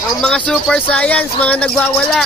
Ang mga super science, mga nagwawala.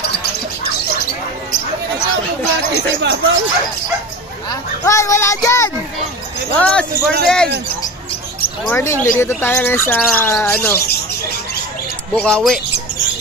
Hoy, wala dyan! Boss, morning! Morning, dito tayo ngayon sa, Bukawi.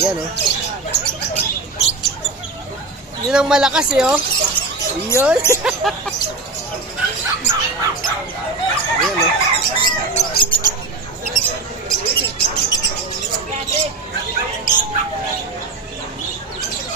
Yan, oh. Yun ang malakas, eh, oh. Yun. Yan, oh.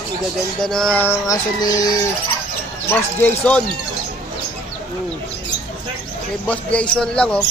Ang ganda ng aso ni Boss Jason. May Boss Jason lang, oh.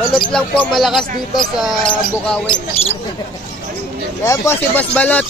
Balot lang po, malakas dito sa Bukawi. Ayan po si Boss Balot.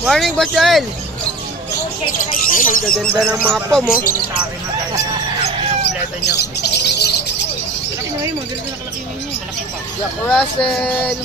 Morning, Boss Joel. Ayan, ang gaganda ng mga pom, oh. Jack Russell.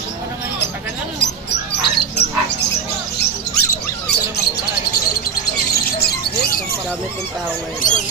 Dami pong tao ngayon.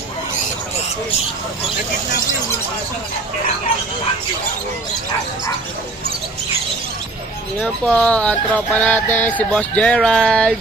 Yan po, ang tropa natin, si Boss Gerald.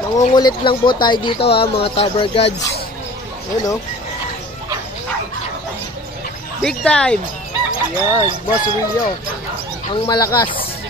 Mangungulit lang po tayo dito, ha, mga tower gods. Yun, oh. Big time. Yan, Boss Rio. Ang malakas.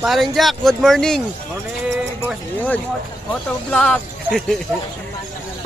Parang Jack, good morning. Morning, boss. Yun. Auto vlog.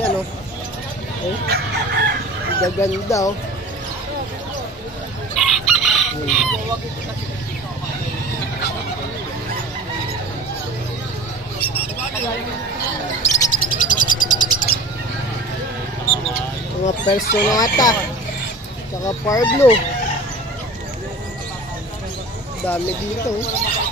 Yan, oh. Okay. Gaganda, oh. Mga personata. Saka Parblo. Dami dito, oh.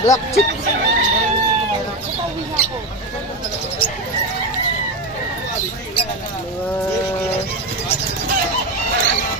Black chip.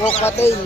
Mga cocktail.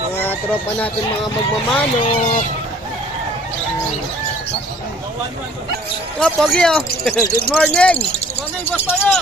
Mga tropa natin, mga magmamanok. Oh, Pogi, oh. Good morning. Morning, boss tayo.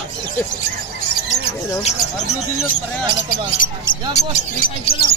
Yan, oh. Parblo Dilute, pareha. Ano to ba? Yan, boss. 3.5 na lang.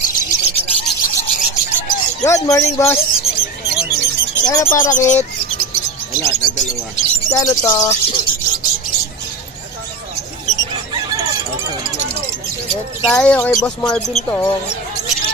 Good morning, boss. Kaya para kit. Wala, dalawa. Kano to? Ito tayo kay Boss Marvin to.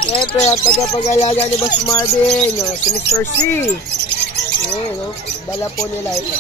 Siyempre, ang tagapag-alaga ni Boss Marvin, no? Si Mr. C. Ayan, no? Dala po nila ito.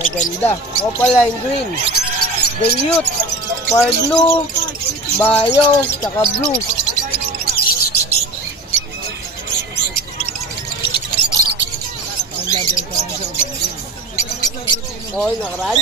Maganda. Opaline green. The Youth. Par blue. Bayo. Tsaka blue. Okay, nakaraan.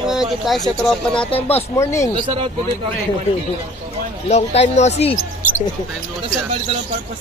Dito tayo sa tropa natin, boss. Morning. Long time no see.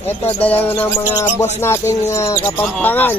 Ito, dala na ng mga boss nating Kapampangan.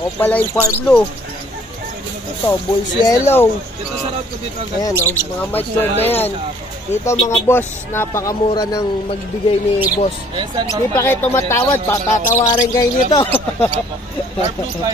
Opaline Par Blue. Ito, Bulls Yellow. Ayan, oh, mga matured na yan. Dito mga boss, napakamura ng magbigay ni boss. Hindi pa kayo tumatawad, patatawarin kayo nito.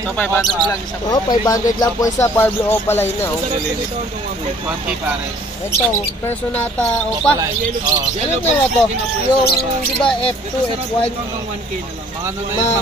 So, 500 lang isa. Oh, 500 lang po isa, Par Blue Opaline na. Oh. 1K pares. Ito, Personata Opa. Ano na to? Yung, di ba, F2, F1? 1K na lang.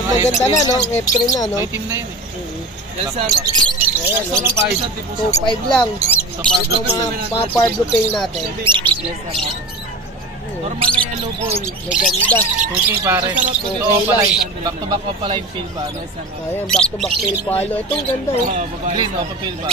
Maganda na, no? F3 na, no? May team na yun, eh. Yes, sir. Ayan, no? 2.5 2.5 lang. sa Parblo. Itong mga Par Blue Pay natin. Normal na yellow ball. Maganda. 2K pares. Ito opaline. Back to back opaline field ba? Ayan, back-to-back tail palo. Itong ganda, oh. Green, opa field ba?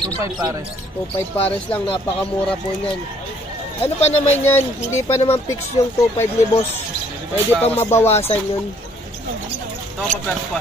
2.5 pares. 2.5 pares lang, napakamura po niyan. Ano pa naman yan? Hindi pa naman fix yung 2.5 ni boss. Pwede pang mabawasan yun. Ito opa perso.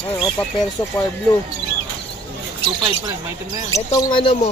Ayan, Opa Perso Par Blue. 2.5 pa rin. May team na yun. Itong ano mo?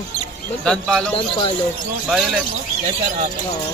Dan Palo. Dan Palo. Violet. Yes, sir. Oo.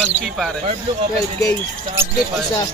12K pare. Fire blue open 12K. Split isa.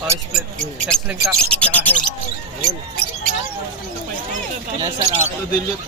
Oh, split. Sex link top, tsaka head. Ayan. Lesser ako. Dilute.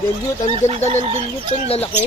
Dilute, ang ganda ng dilute. Ang lalaki.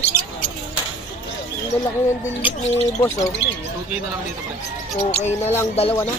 Ang lalaki ng dilute ni boss, oh. 2K na lang dito, pre. Okay na lang, dalawa na.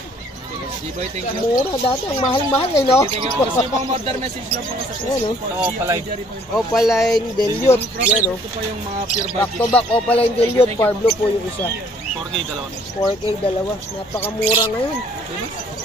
G-Boy, thank you. Mura dati, ang mahal-mahal eh, no? Kasi pang order message lang po sa Ayan, oh. Opaline. Opaline dilute. Yan, oh. Ito pa yung mga pure Back to back, Opaline dilute. Far blue po yung isa. 4K, dalawa. 4K, dalawa. Napakamura ngayon.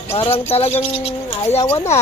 Parang talagang ayawan na.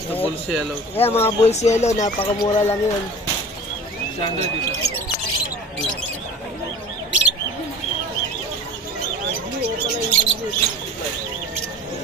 Ito bulls yellow. Kaya mga bulls yellow, napakamura lang yun. 600 dito.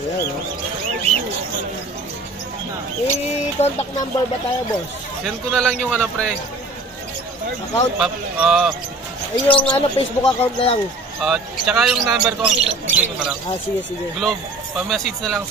Ayan, oh. I-contact number ba tayo, boss? Send ko na lang yung ano, pre. Account? Yung Yung Facebook account na lang. tsaka yung number ko, bigay ko na lang. Sige, sige. Globe, pa-message na lang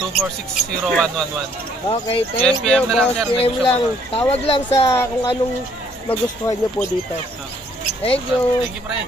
0967-2460111. Okay, thank you, PM na lang, boss. sir. PM lang. Tawag lang sa kung anong magustuhan nyo po dito. Thank you. Thank you, pre.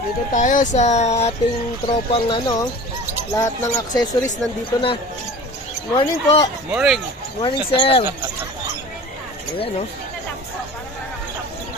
Dito tayo sa ating tropang lahat ng accessories nandito na. Morning po. Morning. Morning, sir. Ayan, oh.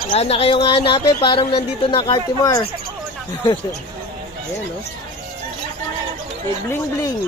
Wala na kayong hanapin, parang nandito na Cartimar. Ayan, oh. May bling-bling.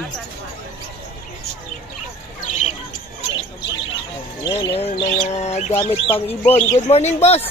Ayan, mga gamit pang ibon. Good morning, boss.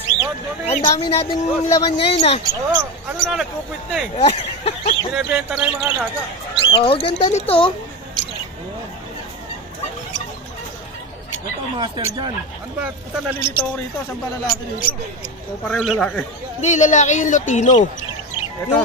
Ang dami nating laman ngayon, ah. Oo, ano na, nagkukwit na eh. Binibenta na yung mga alaga. Oo, ganda nito. Ito, master dyan. Ano ba, ito nalilito ako rito. Saan ba lalaki dito? O pareho lalaki? Hindi, lalaki yung Lutino. Ito?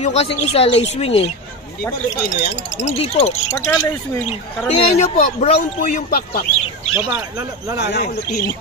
Yung kasing isa, lace wing eh. Hindi ba Lutino yan? Hindi po. Pagka lace wing, Tingnan nyo po, brown po yung pakpak. Baba, lalaki. Ako Lutino.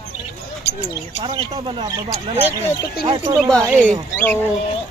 Parang ito ba baba, lalaki? Ito tingin ko babae. Oo.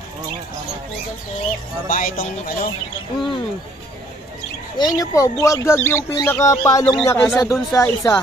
Babae itong ano? Tingnan nyo po, buwagag yung pinakapalong niya kaysa dun sa isa.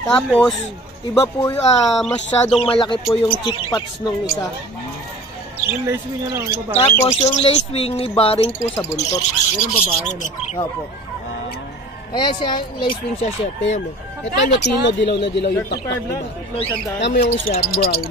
Tapos, iba po, masyadong malaki po yung chick pads nung isa. Yung lace wing ano, babae. Tapos, yung lace wing ni baring po sa buntot. Yan ang babae, ano? Opo. Kaya siya, lace wing siya. Tingnan mo. Ito Lutino, dilaw na dilaw yung 35 pakpak. lang, Diba? 3,000. Tama yung isa, brown.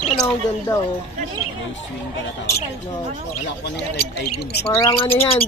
Ano, ang ganda, oh. Lace wing pala tawag. No, Wala ko na yung red eye din. parang ano yan,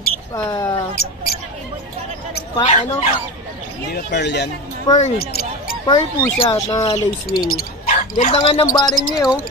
Hindi ba pearl yan? pearl. Pearl po siya na lace wing. Ganda nga ng baring niya, oh.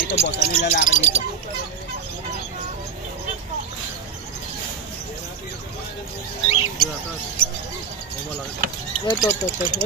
Dito boss, ano yung lalaki dito?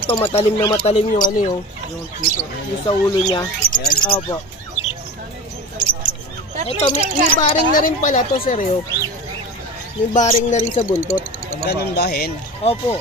Ito, matalim na matalim yung ano yung sa ulo niya. Yan. Opo. Ito, may baring na rin pala to, sir, oh. May baring na rin sa buntot. Ganun bahin. Opo.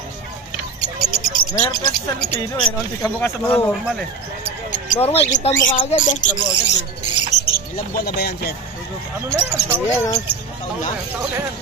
Mayroon kasi sa Lutino eh, hindi ka mukha sa mga Oo. normal eh. Normal, kita mo kaagad, eh. Tamo agad eh. Ilang buwan na ba yan, sir? Ano na yan? Ayan, oh. Taon na? Taon na yan.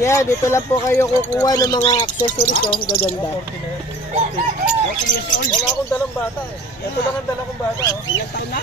Yeah, dito lang po kayo kukuha ng mga accessories, oh. Gaganda. 14 years old. Wala akong dalang bata eh. Ito lang ang dala kong bata. Oh. Ilang taon na?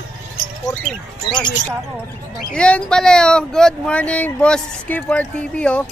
14. 4 years ako. 6 months. Yan pala, oh. Good morning, Boss Skipper TV, oh.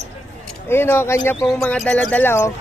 Ayun, oh, kanya pong mga dala-dala, oh.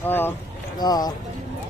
Oh. Oh.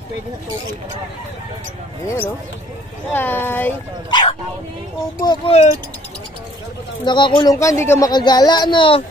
Pwede na to kayo. Ayan, oh. Hi. Oh, bakit? Nakakulong ka, hindi ka makagala, no?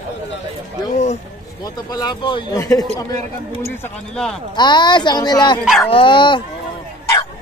Yung Boto Palaboy, yung American Bully sa kanila. Sa kanila. Oh.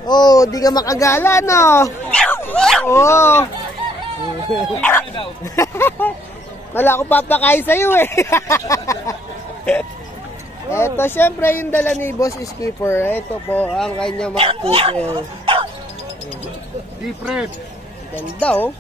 Oh, di ka makagala, no? Oh. Wala ko papakain sa'yo, eh. Ito, syempre, yung dala ni Boss Skipper. Ito po, ang kanya mga poodle. Deep red. Ganda, oh.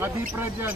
Mga deep red yan.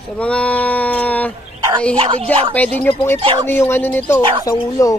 Sa mga nahihilig dyan, pwede nyo pong iponi yung ano nito, sa ulo.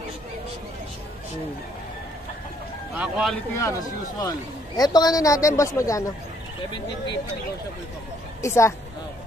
Quality yan, as usual. Ito ano natin, boss, magano? 17K po negotiable po. Isa.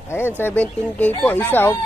Ayan, 17K po. Isa, oh.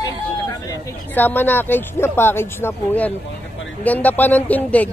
Sama na cage niya, package na po yan. Ang ganda pa ng tindig.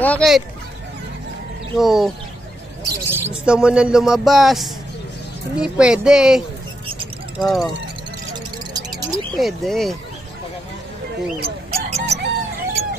Bakit? No. Gusto mo nang lumabas? Hindi pwede. Oh. Hindi pwede.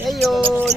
Ayun.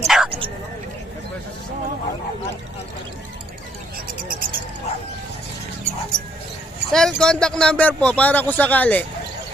Cell contact number po para kung sakali.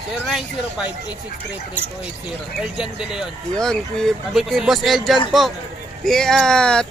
0905-863-3280. Eljan De Leon. Yun, kay Boss Eljan po.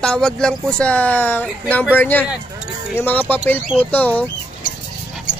Tawag lang po sa number niya. Yung mga papel po to.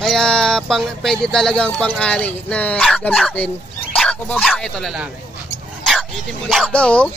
Kaya pwede talagang pang-ari na gamitin. Ako babae ito lalaki. Itim mo na. Ganda oh.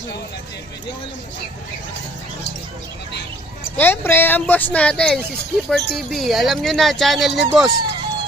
Siyempre, ang boss natin, si Skipper TV. Alam nyo na, channel ni boss.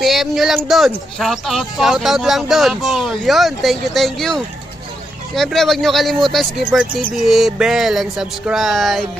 PM nyo lang doon. Shoutout po. Shoutout lang doon. Yun, thank you. Siyempre, wag nyo kalimutan, Skipper TV, bell, and subscribe.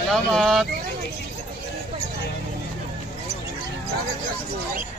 Salamat.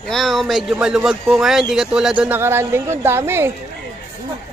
Yan, medyo maluwag po ngayon. Hindi katulad doon nakaraan linggo. Ang dami.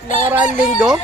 Nakaraan linggo.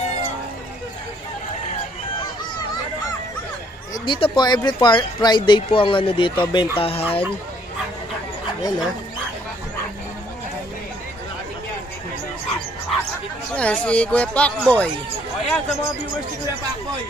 Dito po, every Friday po ang ano dito, bentahan. Ayan, oh. Yan, si Kuya Pacboy. O yan, sa mga viewers ni Kuya Pacboy.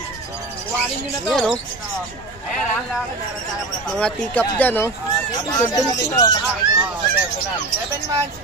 Kuhanin nyo na to. Ayan, oh. Ayan, Mga tikap dyan, oh. 7 months.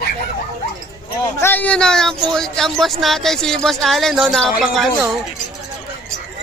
Ay, yun, oh. Ang boss natin, si Boss Allen, oh. Napakano.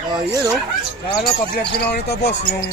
Oh, yun, oh. Pa-vlog din ako nito, boss. Yung...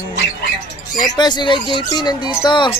Siyempre, si kay JP nandito.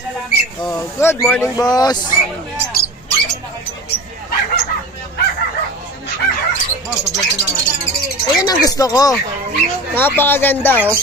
Oh, good morning, boss. Pa-vlog din ako nito, boss. Ayan ang gusto ko. Napakaganda, oh.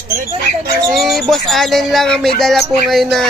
Si Boss Allen lang ang may dala po ngayon na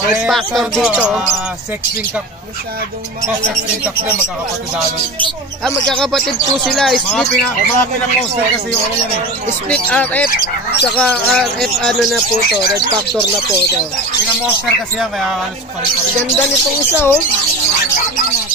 head factor dito, oh. Sexting cup. Sexting cup din, magkakapatid halos. Magkakapatid po sila. Mga pinaposter kasi yung ano yan eh. Split RF, saka RF ano na po to, red factor na po to. Pinaposter kasi yan, kaya halos pare-pare. Ganda nitong isa, oh.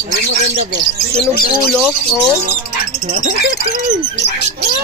Ano maganda po? Sunog ulo, oh.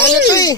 Ano to eh?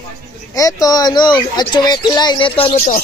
Ito, ano, Achuete line. Ito, ano to?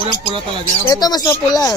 Pulang-pula talaga yan. Ito, mas mapula.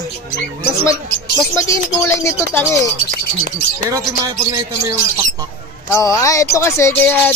Mas madiin kulay nito, tangi. Pero timaya pag nakita mo yung pakpak. Oo, ito kasi, kaya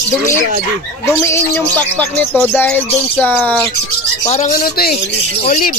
dumiin yung pakpak nito dahil dun sa, parang ano to eh, olive.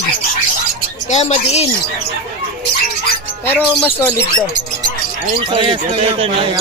Kaya madiin. Pero mas solid to. Anong solid? Ito na.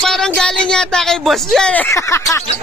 Parang galing yata kay boss niya eh.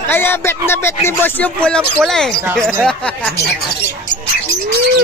Kaya bet na bet ni boss yung pulang-pula eh.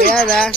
Ayan ha.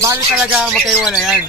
Bali talaga magkaiwala yan.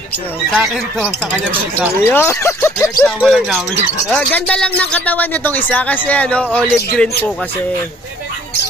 Sa akin to, sa kanya to isa. Ayun. Pinagsama lang namin. Ganda lang ng katawan nitong isa kasi ano, olive green po kasi.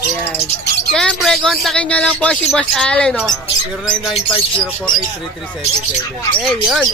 Ayan. Siyempre, kontakin nyo lang po si Boss Allen, no? 0995-048-3377. Eh, yun.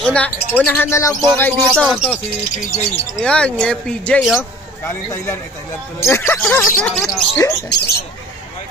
Unahan na lang po kayo dito. Ito, si PJ. Ayan, yung PJ, oh. Galing Thailand. Thailand tuloy.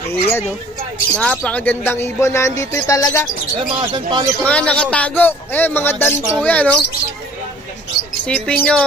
Ayan, oh. Napakagandang ibon. Nandito talaga. Mga dan palo po. Mga nakatago. Mga dan po yan, oh. Sipin nyo,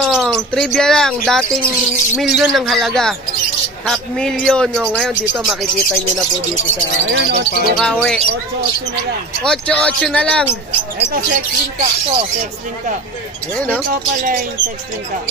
trivia lang, dating milyon ng halaga. $500,000. No? Ngayon dito makikita nyo na po dito sa Bukawi. 8-8 na lang. 8-8 na lang. Ito, sex ring ka to. Sex ring ka. Ayan, no? Ito pala yung sex ring ka.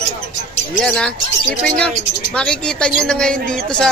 Ayan, ha. Sipin nyo, makikita nyo na ngayon dito sa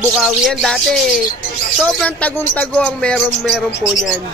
Bukawi yan. Dati, sobrang tagong-tago ang meron po yan.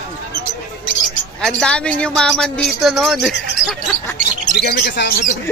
Ang daming yumaman dito noon. Hindi kami kasama doon.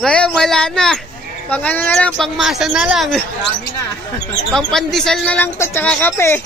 Ngayon, wala na. Pang ano na lang, pang masa na lang. Dami na. Pang pandesal na lang to, tsaka kape.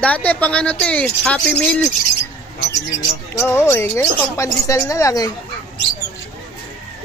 Dati, pang ano to eh, Happy Meal. Happy Meal na. Oo eh, ngayon pang pandesal na lang eh.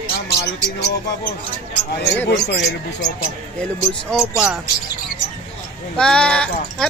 Mga Lutino pa, boss. Yellow Bulls pa. Yellow Bulls Opa.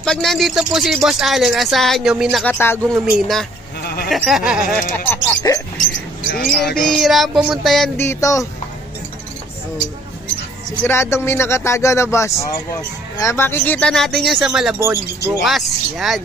Pag nandito po si Boss Allen, asahan nyo, may nakatagong mina. Bihira pumunta yan dito. Siguradong may nakatago na, boss. Boss. Makikita natin yun sa Malabon bukas. Yan.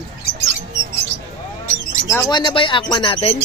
Nakuha na ba yung aqua natin?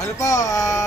Ano pa,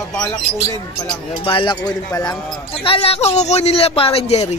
balak kunin pa lang. Yung balak kunin pa lang. Akala ko kukunin nila parang Jerry.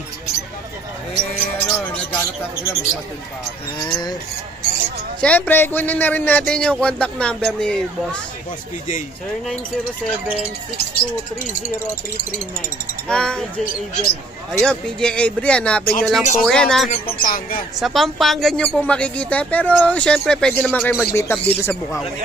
Naghanap na sila, mas matin pa. Siyempre, kunin na rin natin yung contact number ni Boss. Boss PJ. 0907-6230-339. PJ Avery. Ayun, PJ Avery, hanapin nyo lang po yan ha. Sa Pampanga nyo po makikita. Pero syempre, pwede naman kayo mag-meet up dito sa Bukawi.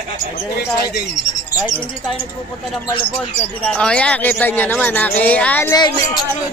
Kahit hindi tayo nagpupunta ng Malabon, pwede natin. Oh yeah, kita nyo naman ha. Kay Allen,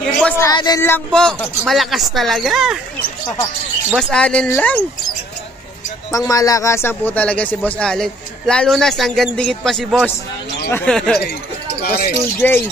yung Boss Allen lang po. Malakas talaga. Boss Allen lang. Pang malakasan po talaga si Boss Allen. Lalo na hanggang dikit pa si Boss. Boss PJ.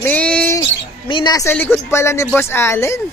May nasa likod pala ni Boss Allen.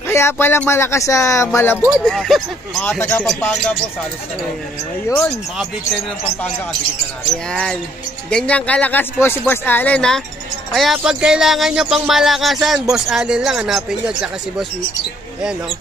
Kaya pala malakas sa Malabon. Mga taga Pampanga po, salos na. Ayun. Mga big time ng Pampanga, kadikit na natin. Ayan. Ganyan kalakas po si Boss Allen ha. Kaya pag kailangan nyo pang malakasan, Boss Allen lang hanapin nyo. Tsaka si Boss. Ayan o.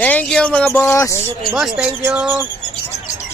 Thank you mga boss. Boss, thank you.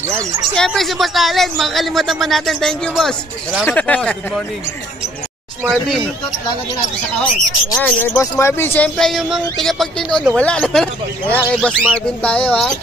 Yan. Siyempre si Boss Allen, makakalimutan pa natin. Thank you, boss. Salamat, boss. Good morning. Boss Marvin. Lalagyan natin sa kahon. Yan, kay Boss Marvin. Siyempre yung mga tigapagtinulo, wala na. Kaya kay Boss Marvin tayo, ha.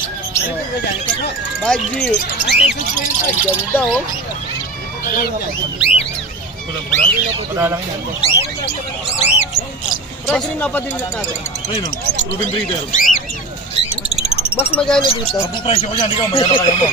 Baji. Ang ganda, oh. Pulang-pulang. Padalang yan. Price rin napadilot natin. Ayun, Ruben Breeder. Boss, magano dito? Ang presyo ko yan, ikaw, magano kaya mo?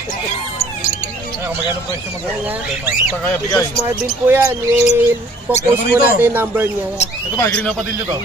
Kaya magano presyo mo? Basta kaya bigay. Boss Marvin po yan. I-popost po natin yung number niya. Ito ba, green na padilyo to?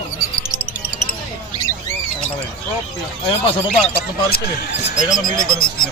Ayan pa, sa baba, tatlong pares yun eh. Kaya na mamili ko ng gusto niyo.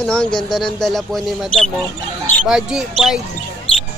Ano, ang ganda ng dala po ni Madam, oh. Baji, 5.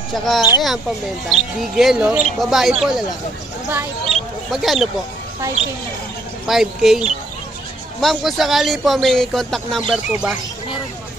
Tsaka, ayan, pambenta. Bigel, oh. Babae po, lalaki. Babae po. Magkano po? 5K na. 5K. Ma'am, kung sakali po, may contact number po ba? Meron po.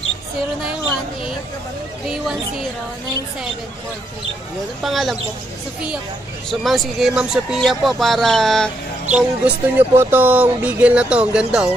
0918-310-9743. Yun, ang pangalan po. Sophia po. So, ma'am, sige, Ma'am Sophia po, para kung gusto nyo po tong bigel na to, ang ganda, oh.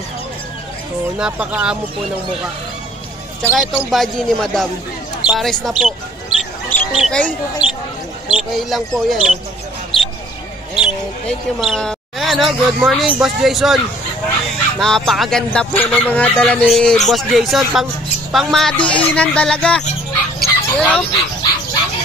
So, napakaamo po ng mukha. Tsaka itong baji ni Madam, pares na po. 2K? 2K lang po yan, oh. Thank you, ma'am. Ayan, oh, good morning, Boss Jason. Napakaganda po ng mga dala ni Boss Jason. Pang madiinan talaga. You know?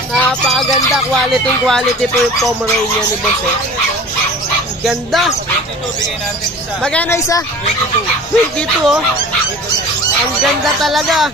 Napakaganda, quality po yung Pomeranian ni Boss, eh. Ganda. Magkano isa? 22, oh. Ang ganda talaga.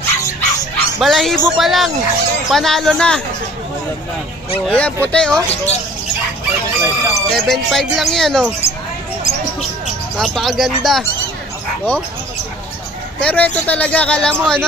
Balahibo pa lang. Panalo na. Oh, yan, puti, oh. 7.5 lang yan, oh. Napakaganda. Oh. Pero ito talaga, kala mo, ano,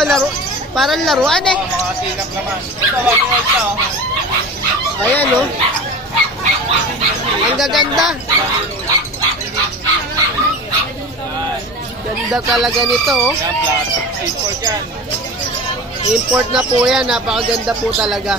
parang laruan, eh. Ayan, oh. Ang gaganda. Ganda talaga nito, oh. Import na po yan. Napakaganda po talaga.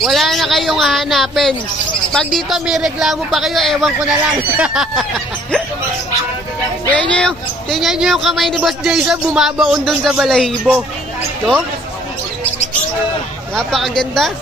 Wala na kayong hahanapin. Pag dito may reklamo pa kayo, ewan ko na lang. Tingnan nyo yung kamay ni Boss Jason, bumabaon dun sa balahibo. No? Napakaganda.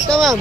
Ito, ma'am.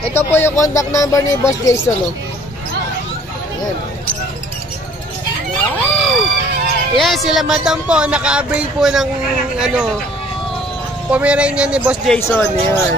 Ito po yung contact number ni Boss Jason, no? Ayan. Wow! Yan, sila Madam po, naka-avail po ng, ano, Pomeranian ni Boss Jason. Yan.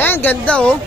Yan, ganda, oh.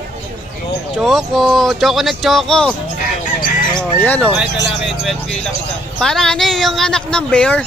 Choco na choco. Oh, yan, oh. Parang ano yung anak ng bear.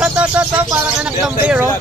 to, parang anak ng bear, oh.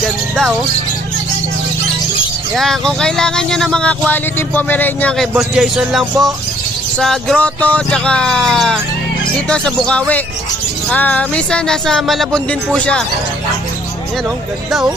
Ganda, oh. Yan, kung kailangan nyo ng mga quality Pomeranian kay Boss Jason lang po sa Grotto, tsaka dito sa Bukawi. Minsan nasa Malabon din po siya. Yan, oh, ganda, oh.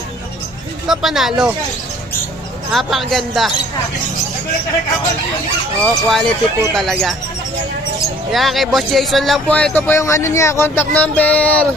Ito panalo. Napakaganda. Oh, quality po talaga. Yan, kay Boss Jason lang po. Ito po yung ano niya, contact number.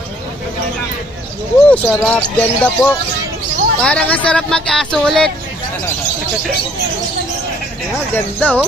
Sarap, ganda po. Parang ang sarap mag-aso ulit. Ah, ganda oh.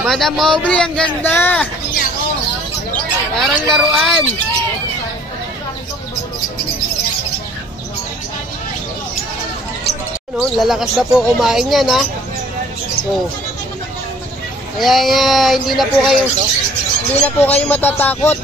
Madam Aubrey, ang ganda. Parang laruan. Ano, lalakas na po kumain yan ha. Oh. Kaya hindi na po kayo matatakot.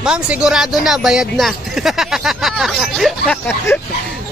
Ma'am, sigurado na bayad na.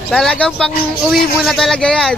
Talagang pang uwi mo na talaga yan.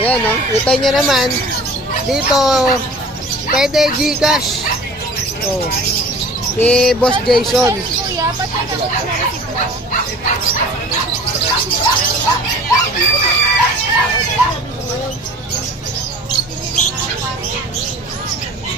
Ayan no, kita nyo naman dito pwede Gcash. Oh. Kay Boss Jason. Kuya, patay na ko na receipt mo.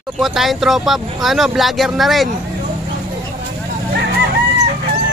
Ito po tayong tropa, vlogger na rin.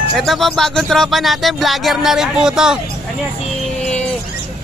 Ito po bagong tropa natin, vlogger na rin po to. Ano yan si...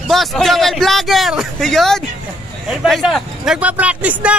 Boss Joel Vlogger. Yun. Nagpa-practice na.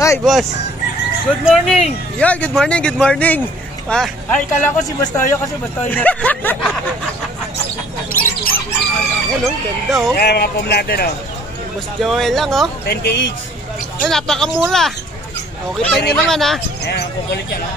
Ay, boss. Good morning! Yun, good morning, good morning. Ay, kala ko si Bastoyo kasi Bastoyo na. Yan oh, ganda oh. Yan, mga pom natin oh. Boss Joel lang oh. 10k each. Ay, napakamura. O, kita nyo naman ha. Ayan, kukulit yan oh.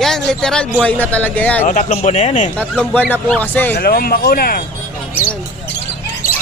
Yan, literal, buhay na talaga yan. Oo, 3 buwan na yan eh. 3 buwan na po kasi. 2 makuna. Yan.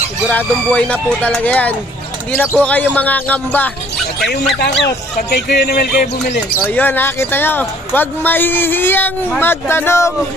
Siguradong buhay na po talaga yan. Hindi na po kayo mangangamba. Huwag kayong matakot. Pag kay Kuya Noel kayo bumili. O yun ha, kita nyo. Huwag mahihiyang magtanong.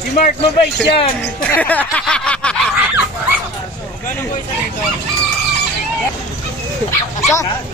Si Mark mabait yan. Ganun po isa dito.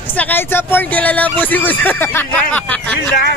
Sa kahit sa porn, kilala po si Boss. Yun lang.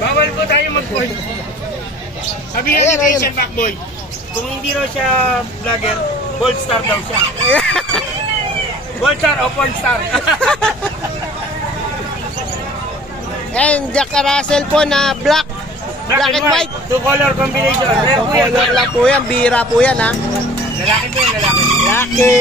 Bawal po tayo mag-porn. Sabihin ni Christian Backboy, kung hindi raw siya vlogger, bold star daw siya. Bold star o porn star. And Jack Russell po na black and white. 2 color combination. Rare po yan. Color lang po yan, bira po yan ha. Lalaki po yan, lalaki. Laki.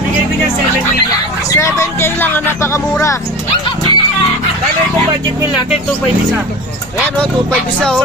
Bigay ko niya 7K. 7K lang, napakamura. Lalo itong budget meal natin, 2.5 isa. Ayan o, 2.5 isa o.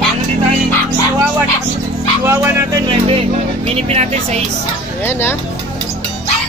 Ano din tayo, chihuahua natin 9, minipin natin 6. Ayan ha.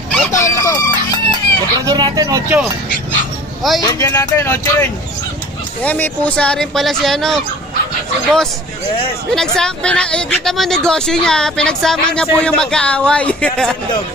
Ito, ano to? Labrador natin 8. Oy, Bigyan natin 8 rin. ayan, may pusa rin pala si si boss. Yes. Kita mo negosyo niya, pinagsama niya po yung magkaaway. Sendog.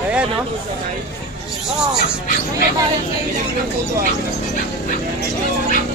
Ayan o.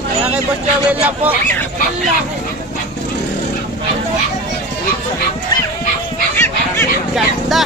Ayan kay Boss Joel lang po. Ganda. Ganda.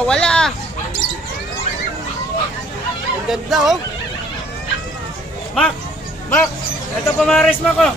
Wala ah. Ang ganda oh. Mac! Ito pamares mo ko.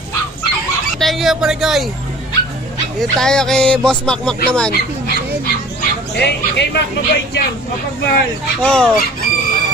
Thank you, Pregoy. Yun tayo kay Boss Mac naman. Kay Mac mabait yan, mapagmahal. Oo.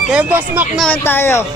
Kay Boss Mac naman tayo.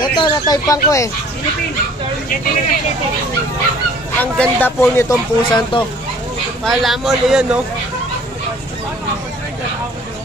Ito, nataypan ko eh. Philippine. Ang ganda po nitong pusan to. Pala mo, yun no.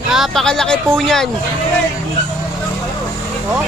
Napakalaki po niyan. Oh.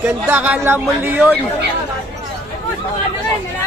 Ganda, kala mo Leon.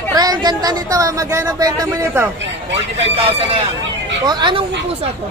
Pre, ang ganda nito. Magkano benta mo nito? 45,000 na lang. O, anong pupusa to?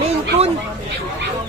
Maine Coon.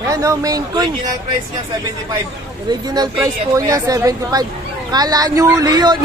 Ayan o, Maine Coon. Original price niya 75. Original price po niya, 75. Kala nyo Leon.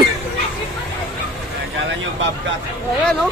Kala niyo Bobcat. Ayan o.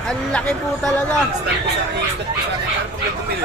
Ang laki po talaga. Stand ko sa akin. Pero pag nagtumili,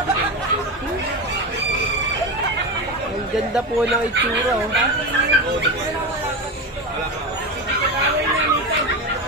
Ang ganda po ng itsura oh.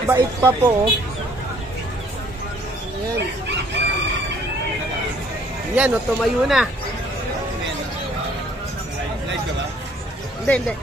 Bait pa po oh. Ayan. Yan o, tumayo na. live ka ba? Hindi.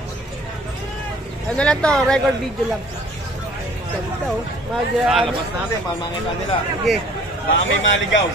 Ano lang to, record video lang. Ganda oh. Labas natin para makita nila. Sige. Baka may maligaw.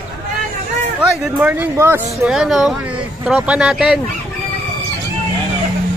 Hoy, good morning boss. Ayan oh. Tropa natin.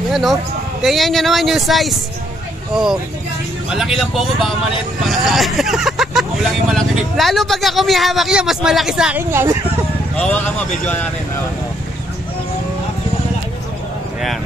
Ayan oh. Ganyan nyo naman yung size. Oh. Malaki lang po ako, baka maliit para sa akin. Kulang yung malaki. Lalo pag ako may hawak yan, mas malaki sa akin yan. Oo, ka mo, video natin. Ayan.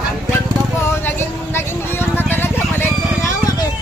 Ang ganda po. Naging leon na talaga. Maliit ko yung hawak eh.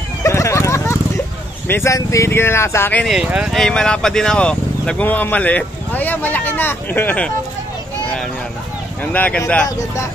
Minsan, titignan na lang sa akin eh. Malapad din ako. Nagmumukhang mali. Oh yan, malaki na. Ayan, yan. Ganda, ganda. Ganda.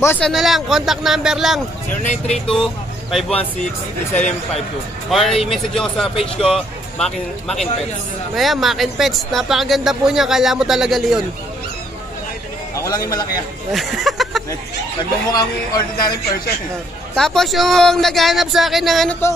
Boss, ano lang, contact number lang. 0932-516-3752. Or i-message nyo sa page ko, Makin Pets. Ayan, Makin Pets. Napakaganda po niya. Kala mo talaga leon. Ako lang yung malaki ah. Nagmumukhang ordinary person. Tapos yung naghanap sa akin ng ano to,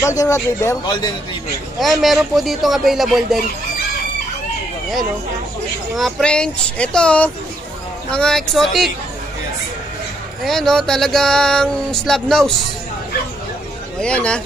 Golden Retriever. Golden Retriever. Eh, meron po dito available din. Ayan o. Mga French. Ito, mga exotic. Ayan o, talagang slab nose. O, ayan ha.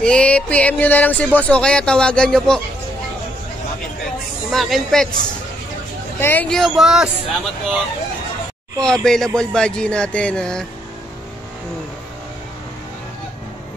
I-PM nyo na lang si boss o kaya tawagan nyo po. Makin Pets. Makin Pets. Thank you, boss. Salamat po. Po, available budgie natin ha.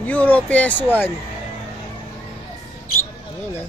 Euro PS1. Ayan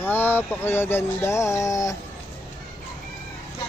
ha. Pakaganda.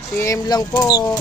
PM lang po.